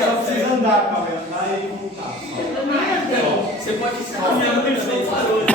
só precisa andar com a andar e voltar. Você pode estar caminhando e você parou. Você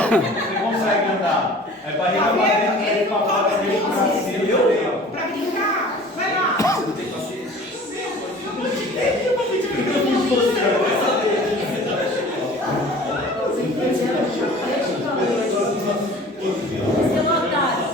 consegue andar. Aí barriga pra dentro, ele com a pata meio pra cima. Pra brincar. Vai lá. Você não tem paciência?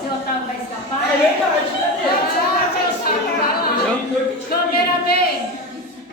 Seu Otávio vai escapar? É verdade. Cameraman!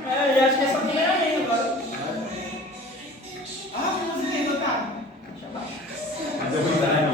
Eu acho que é só primeira vez agora. Ah, não sei, Otávio. Mas é verdade.